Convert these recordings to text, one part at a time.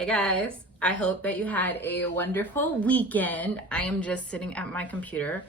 Hey guys, I hope that you had a wonderful weekend. I am just sitting at my computer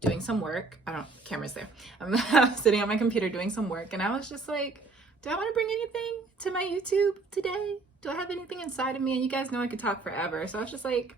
doing some work. Camera's there. I'm sitting at my computer doing some work, and I was just like, do I want to bring anything to my YouTube today? Do I have anything inside of me? And you guys know I could talk forever. So I was just like,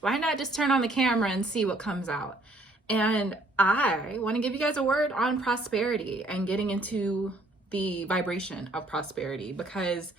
why not just turn on the camera and see what comes out? And I want to give you guys a word on prosperity and getting into the vibration of prosperity because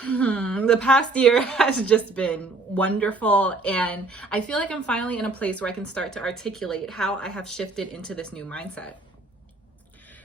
the past year has just been wonderful, and I feel like I'm finally in a place where I can start to articulate how I have shifted into this new mindset.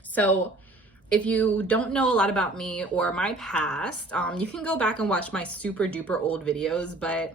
So if you don't know a lot about me or my past, you can go back and watch my super duper old videos, but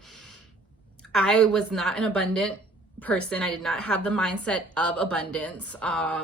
I was not an abundant person. I did not have the mindset of abundance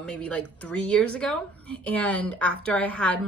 maybe like 3 years ago. And after I had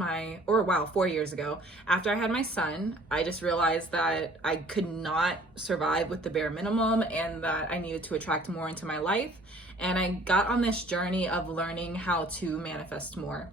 4 years ago, after I had my son, I just realized that I could not survive with the bare minimum and that I needed to attract more into my life. And I got on this journey of learning how to manifest more.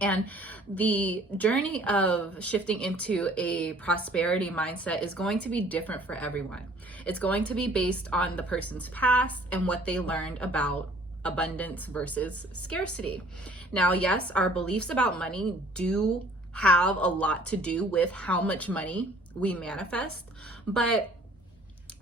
And the journey of shifting into a prosperity mindset is going to be different for everyone. It's going to be based on the person's past and what they learned about abundance versus scarcity. Now, yes, our beliefs about money do have a lot to do with how much money we manifest, but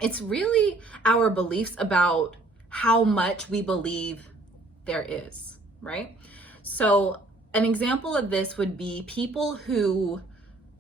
it's really our beliefs about how much we believe there is, right? So an example of this would be people who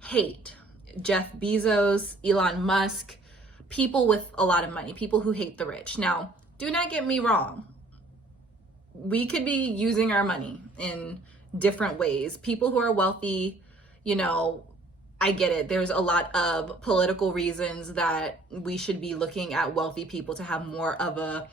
hate Jeff Bezos, Elon Musk, people with a lot of money, people who hate the rich. Now, do not get me wrong. We could be using our money in different ways. People who are wealthy, I get it. There's a lot of political reasons that we should be looking at wealthy people to have more of a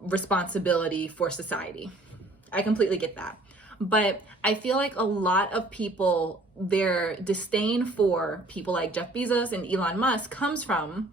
responsibility for society. I completely get that. But I feel like a lot of people, their disdain for people like Jeff Bezos and Elon Musk comes from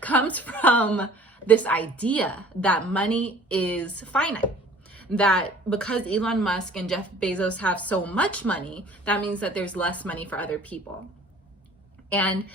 comes from this idea that money is finite. That because Elon Musk and Jeff Bezos have so much money, that means that there's less money for other people. And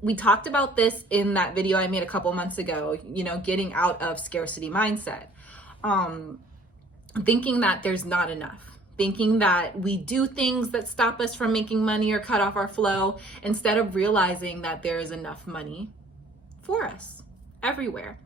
we talked about this in that video I made a couple months ago, getting out of scarcity mindset. Thinking that there's not enough, thinking that we do things that stop us from making money or cut off our flow, instead of realizing that there is enough money for us everywhere.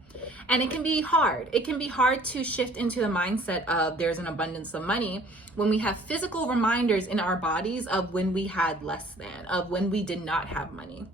And it can be hard. It can be hard to shift into the mindset of there's an abundance of money when we have physical reminders in our bodies of when we had less than, of when we did not have money.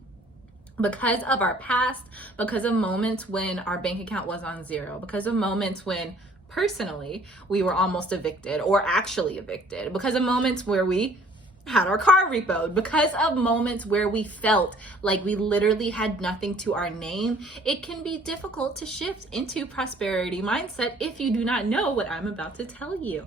Because of our past, because of moments when our bank account was on zero, because of moments when personally we were almost evicted or actually evicted, because of moments where we had our car repoed, because of moments where we felt like we literally had nothing to our name, it can be difficult to shift into prosperity mindset if you do not know what I'm about to tell you.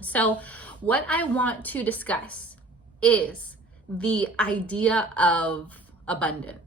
So what I want to discuss is the idea of abundance.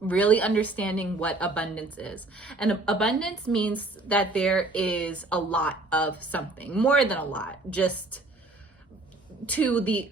Really understanding what abundance is. And abundance means that there is a lot of something, more than a lot, just to the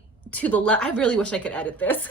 I really wish I could edit this.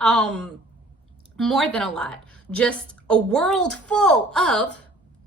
More than a lot, just a world full of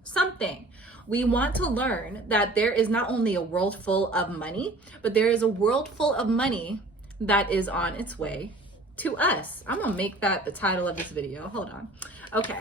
something. We want to learn that there is not only a world full of money, but there is a world full of money that is on its way to us. I'm gonna make that the title of this video. Hold on. Okay.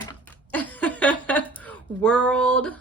World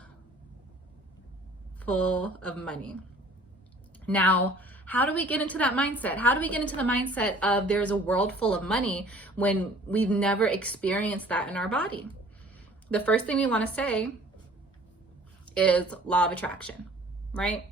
full of money. Now, how do we get into that mindset? How do we get into the mindset of there's a world full of money when we've never experienced that in our body? The first thing we want to say is law of attraction, right?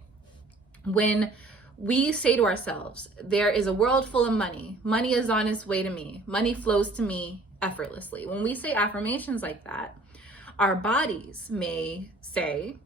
When we say to ourselves, there is a world full of money. Money is on its way to me. Money flows to me effortlessly. When we say affirmations like that, our bodies may say,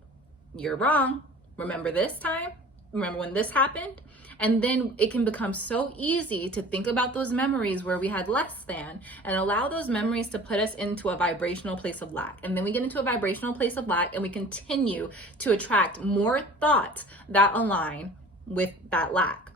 you're wrong. Remember this time? Remember when this happened? And then it can become so easy to think about those memories where we had less than and allow those memories to put us into a vibrational place of lack. And then we get into a vibrational place of lack and we continue to attract more thoughts that align with that lack.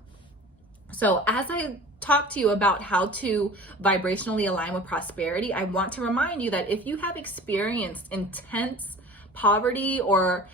So as I talk to you about how to vibrationally align with prosperity, I want to remind you that if you have experienced intense poverty, or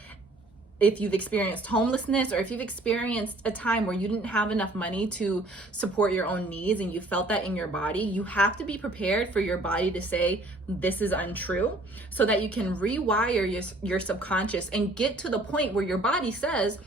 if you've experienced homelessness, or if you've experienced a time where you didn't have enough money to support your own needs and you felt that in your body, you have to be prepared for your body to say, this is untrue, so that you can rewire your subconscious and get to the point where your body says,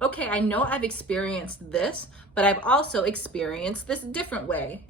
okay, I know I've experienced this, but I've also experienced this different way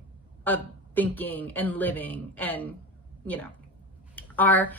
of thinking and living. And, our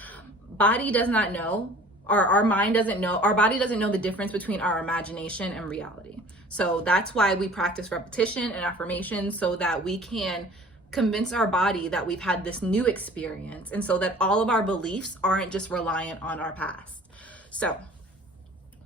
body does not know, or our mind doesn't know, our body doesn't know the difference between our imagination and reality. So that's why we practice repetition and affirmation, so that we can convince our body that we've had this new experience, and so that all of our beliefs aren't just reliant on our past. So,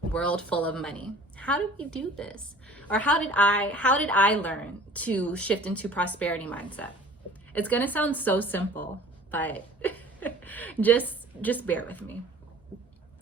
world full of money. How did we do this? Or how did I learn to shift into prosperity mindset? It's going to sound so simple, but just bear with me.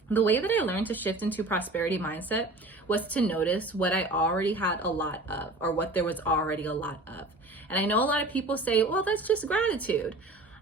The way that I learned to shift into prosperity mindset was to notice what I already had a lot of, or what there was already a lot of. And I know a lot of people say, well, that's just gratitude.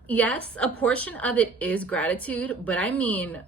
Yes, a portion of it is gratitude, but I mean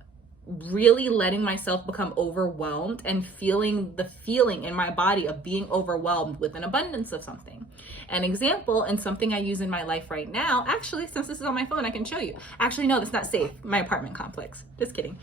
really letting myself become overwhelmed and feeling the feeling in my body of being overwhelmed with an abundance of something. An example, and something I use in my life right now, actually, since this is on my phone, I can show you. Actually, no, that's not safe. My apartment complex. Just kidding.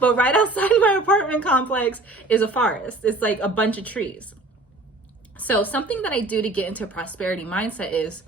But right outside my apartment complex is a forest. It's like a bunch of trees. So something that I do to get into a prosperity mindset is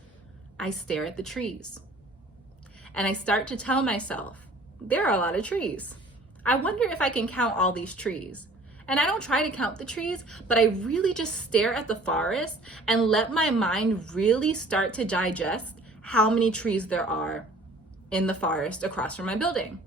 I stare at the trees. And I start to tell myself, there are a lot of trees. I wonder if I can count all these trees. And I don't try to count the trees, but I really just stare at the forest and let my mind really start to digest how many trees there are in the forest across from my building.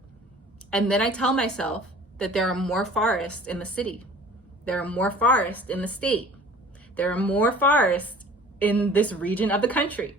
And then I tell myself that there are more forests in the city. There are more forests in the state. There are more forests in this region of the country.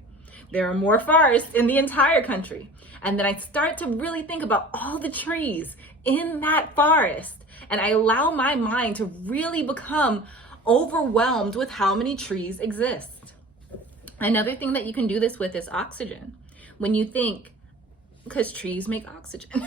There are more forests in the entire country. And then I start to really think about all the trees in that forest. And I allow my mind to really become overwhelmed with how many trees exist. Another thing that you can do this with is oxygen. When you think, because trees make oxygen.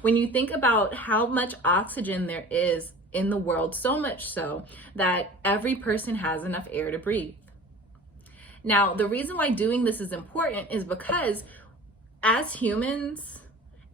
When you think about how much oxygen there is in the world, so much so that every person has enough air to breathe. Now, the reason why doing this is important is because as humans,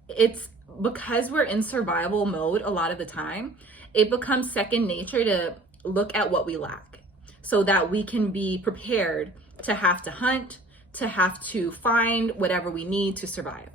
it's because we're in survival mode a lot of the time, it becomes second nature to look at what we lack so that we can be prepared to have to hunt, to have to find whatever we need to survive.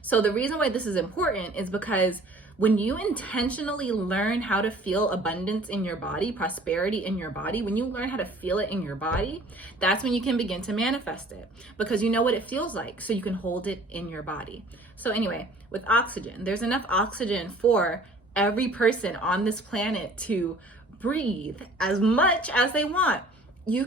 So the reason why this is important is because when you intentionally learn how to feel abundance in your body, prosperity in your body, when you learn how to feel it in your body, that's when you can begin to manifest it, because you know what it feels like, so you can hold it in your body. So anyway, with oxygen, there's enough oxygen for every person on this planet to breathe as much as they want. You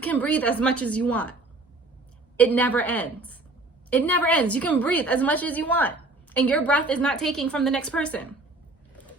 can breathe as much as you want. It never ends. It never ends. You can breathe as much as you want, and your breath is not taking from the next person.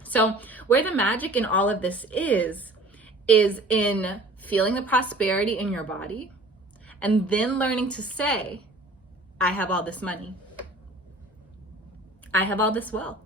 So where the magic in all of this is in feeling the prosperity in your body, and then learning to say, I have all this money. I have all this wealth.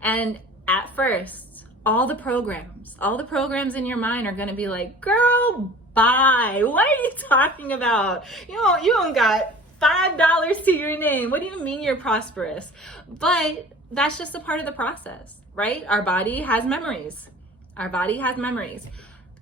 And at first, all the programs in your mind are going to be like, girl, bye. What are you talking about? You don't got $5 to your name. What do you mean you're prosperous? But that's just a part of the process, right? Our body has memories.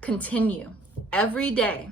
Continue. Every day,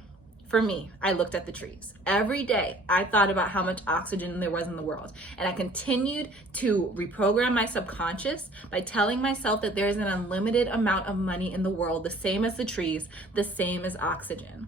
for me, I looked at the trees. Every day, I thought about how much oxygen there was in the world. And I continued to reprogram my subconscious by telling myself that there's an unlimited amount of money in the world, the same as the trees, the same as oxygen.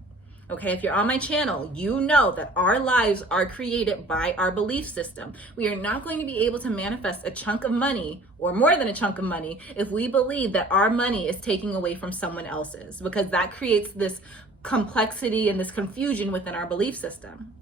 Okay, if you're on my channel, you know that our lives are created by our belief system. We are not going to be able to manifest a chunk of money, or more than a chunk of money, if we believe that our money is taking away from someone else's, because that creates this complexity and this confusion within our belief system.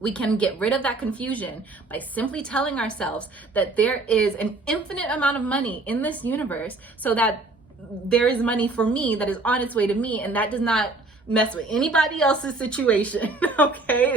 We can get rid of that confusion by simply telling ourselves that there is an infinite amount of money in this universe, so that there is money for me that is on its way to me, and that does not mess with anybody else's situation. Okay,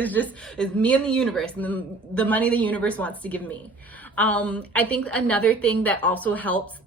it's me and the universe, and the money the universe wants to give me. I think another thing that also helps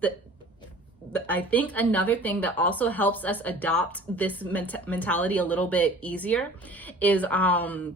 us adopt this mentality a little bit easier is the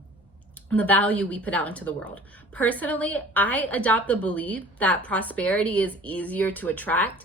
value we put out into the world. Personally, I adopt the belief that prosperity is easier to attract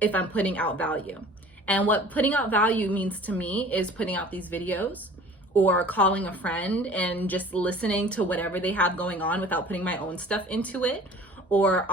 if I'm putting out value. And what putting out value means to me is putting out these videos or calling a friend and just listening to whatever they have going on without putting my own stuff into it, or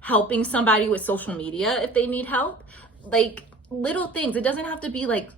helping somebody with social media if they need help. Like little things. It doesn't have to be like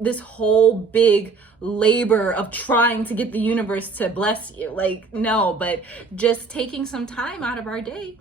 this whole big labor of trying to get the universe to bless you. Like, no, but just taking some time out of our day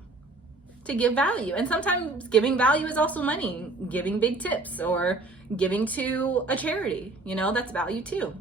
to give value. And sometimes giving value is also money, giving big tips or giving to a charity, you know, that's value too.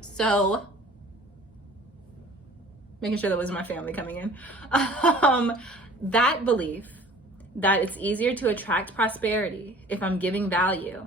So making sure that was my family coming in. That belief that it's easier to attract prosperity if I'm giving value,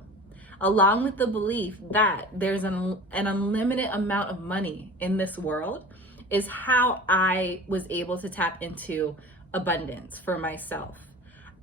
along with the belief that there's an unlimited amount of money in this world, is how I was able to tap into abundance for myself.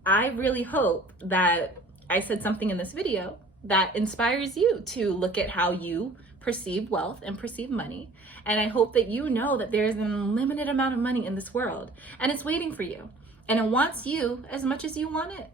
I really hope that I said something in this video that inspires you to look at how you perceive wealth and perceive money. And I hope that you know that there's an unlimited amount of money in this world, and it's waiting for you. And it wants you as much as you want it.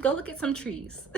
Go look at some trees.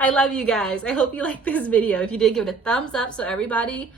I love you guys. I hope you like this video. If you did, give it a thumbs up so everybody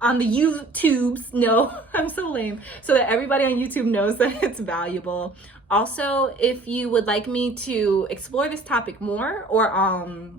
on the YouTubes know. I'm so lame. So that everybody on YouTube knows that it's valuable. Also, if you would like me to explore this topic more, or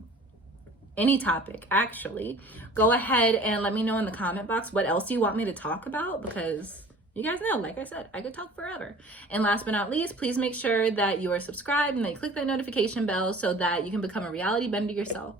any topic actually, go ahead and let me know in the comment box what else you want me to talk about, because you guys know, like I said, I could talk forever. And last but not least, please make sure that you are subscribed and that you click that notification bell so that you can become a reality bender yourself,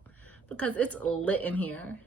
because it's lit in here.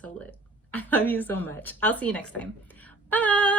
So lit. I love you so much. I'll see you next time. Bye.